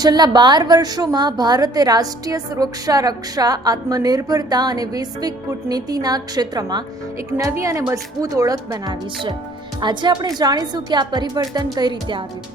છેલ્લા 12 વર્ષોમાં ભારતે રાષ્ટ્રીય સુરક્ષા, રક્ષા, આત્મનિર્ભરતા અને વૈશ્વિક કૂટનીતિના ક્ષેત્રમાં એક નવી અને મજબૂત ઓળખ બનાવી છે. આજે આપણે જાણીશું કે આ પરિવર્તન કઈ રીતે આવ્યું.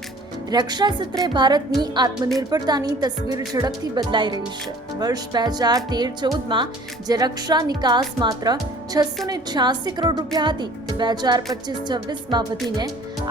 રક્ષા ક્ષેત્રે ભારતની આત્મનિર્ભરતાની તસવીર ઝડપથી બદલાઈ રહી છે. વર્ષ 2013-14માં જે રક્ષા નિકાસ માત્ર 686 કરોડ રૂપિયા હતી, તે 2025-26માં વધીને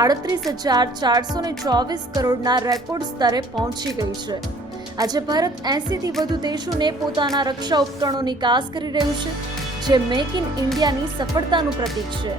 38,424 કરોડના રેકોર્ડ સ્તરે પહોંચી ગઈ છે. આજે ભારત 80થી વધુ દેશોને પોતાના રક્ષા ઉપકરણો નિકાસ કરી રહ્યું છે, જે મેક ઇન ઇન્ડિયાની સફળતાનું પ્રતીક છે.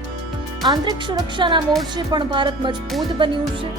આંતરિક સુરક્ષાના મોરચે પણ ભારત મજબૂત બન્યું છે.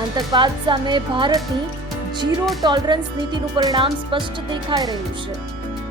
આતંકવાદ સામે ભારતની ઝીરો ટોલરન્સ નીતિનું પરિણામ સ્પષ્ટ દેખાઈ રહ્યું છે.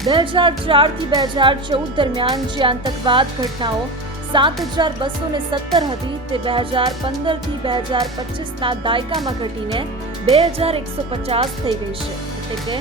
2004થી 2014 દરમિયાન જે આતંકવાદ ઘટનાઓ 7,217 હતી, તે 2015થી 2025ના દાયકામાં ઘટીને 2,150 થઈ ગઈ છે. એટલે કે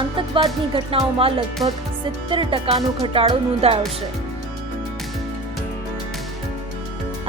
આતંકવાદની ઘટનાઓમાં લગભગ 70% ઘટાડો નોંધાયો છે.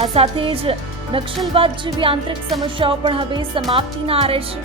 આ સાથે જ નક્સલવાદ જેવી આંતરિક સમસ્યાઓ પણ હવે સમાપ્તિના આરે છે.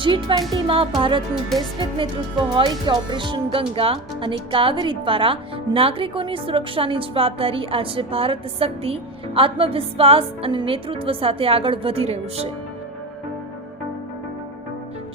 G20માં ભારતનું વૈશ્વિક નેતૃત્વ હોય કે ઓપરેશન ગંગા અને કાવેરી દ્વારા નાગરિકોની સુરક્ષાની જવાબદારી, આજે ભારત શક્તિ, આત્મવિશ્વાસ અને નેતૃત્વ સાથે આગળ વધી રહ્યું છે.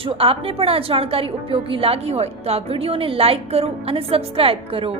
જો આપને પણ આ જાણકારી ઉપયોગી લાગી હોય તો આ વિડીયોને લાઈક કરો અને સબસ્ક્રાઇબ કરો.